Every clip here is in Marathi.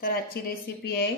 तर आजची रेसिपी आहे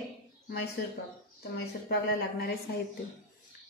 मैसूर पाक। तर मैसूर पाकला लागणारे साहित्य,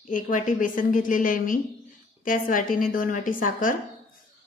1 वाटी बेसन घेतलेले आहे मी, त्याच वाटीने 2 वाटी साखर,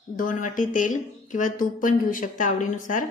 2 वाटी तेल किंवा तूप पण घेऊ शकता आवडीनुसार,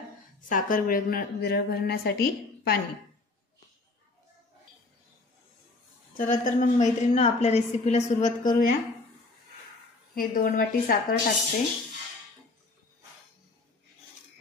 साखर विरघळण्यासाठी पाणी। चला तर मग मैत्रिणींनो आपल्या रेसिपीला सुरुवात करूया। हे 2 वाटी साखर टाकते,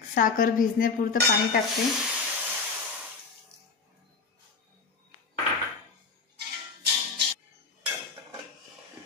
साखर भिजण्यापुरतं पाणी टाकते।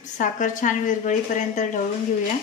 साखर छान विरघळीपर्यंत ढवळून घेऊया,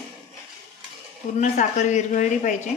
पूर्ण साखर विरघळली पाहिजे।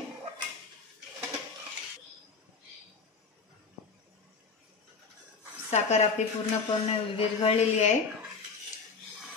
साखर आपली पूर्णपणे विरघळलेली आहे,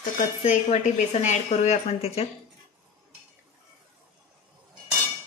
तर कच्चं 1 वाटी बेसन ऍड करूया आपण त्याच्यात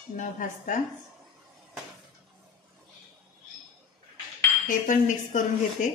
न भाजता। हे पण मिक्स करून घेते।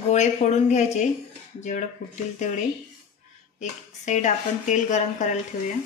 गोळे फोडून घ्यायचे, जेवढे फुटतील तेवढे। एक साइड आपण तेल गरम करायला ठेवूया,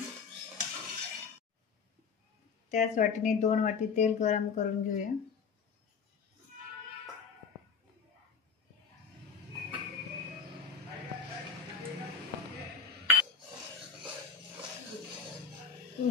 त्याच वाटीने 2 वाटी तेल गरम करून घेऊया।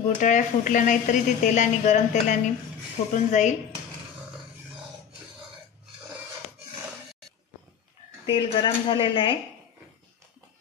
गोटाळ्या फुटल्या नाही तरी ते तेलाने, गरम तेलाने फुटून जाईल। तेल गरम झालेलं आहे,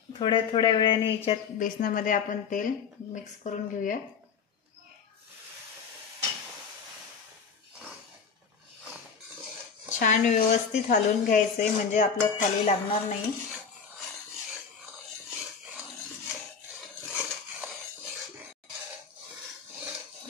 थोड्या वेळाने याच्यात बेसनामध्ये आपण तेल मिक्स करून घेऊया। छान व्यवस्थित हलवून घ्यायचंय, म्हणजे आपलं खाली लागणार नाही।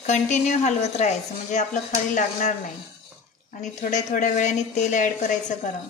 कंटिन्यू हलवत राहायचं, म्हणजे आपलं खाली लागणार नाही। आणि थोड्या वेळाने तेल ऍड करायचं गरम।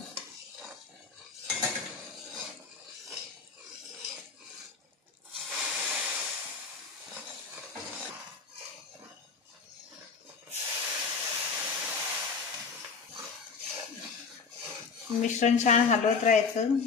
मिश्रण छान हलवत राहायचं,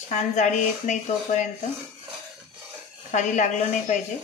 छान जाडी येत नाही तोपर्यंत, खाली लागलं नाही पाहिजे।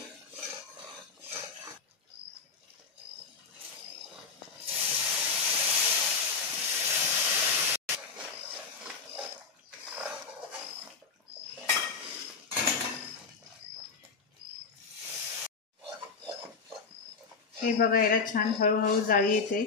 हे बघा, याला छान हळूहळू जाळी येते,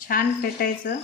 छान फेटायचं।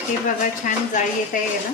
हे बघा, छान जाळी येत आहे याला।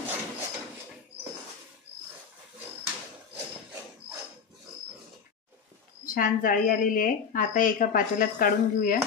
छान जाळी आलेली आहे, आता एका पातेल्यात काढून घेऊया।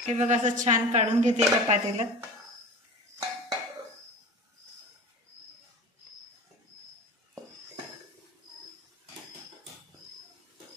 हे बघा, असं छान काढून घेते एका पातेल्यात।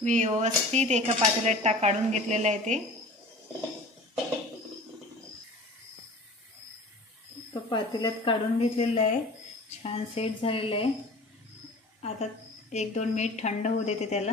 मी व्यवस्थित एका पातेल्यात काढून घेतलेलं आहे ते। तो पातेल्यात काढून घेतलेला आहे, छान सेट झालेलं आहे। आता 1-2 मिनिट थंड होऊ देते त्याला।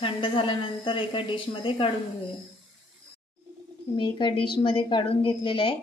थंड झाल्यानंतर एका डिशमध्ये काढून घेऊया। मी एका डिशमध्ये काढून घेतलेलं आहे,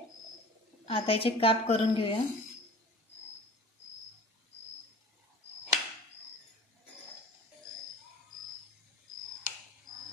आता याचे काप करून घेऊया।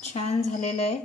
छान झालेलं आहे,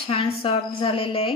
छान सॉफ्ट झालेलं आहे,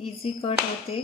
इझी कट होते।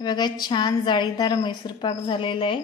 बघा, छान जाळीदार मैसूर पाक झालेला आहे,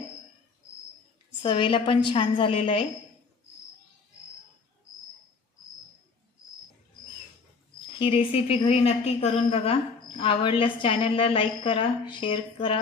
चवीला पण छान झालेला आहे। ही रेसिपी घरी नक्की करून बघा। आवडल्यास चॅनलला लाईक करा, शेअर करा,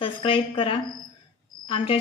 सबस्क्राईब करा। आमच्या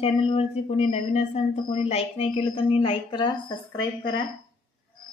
चॅनलवरती कोणी नवीन असेल तर कोणी लाईक नाही केलं तर मी लाईक करा, सबस्क्राईब करा,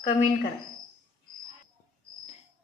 कमेंट करा,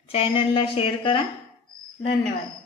चॅनलला शेअर करा। धन्यवाद।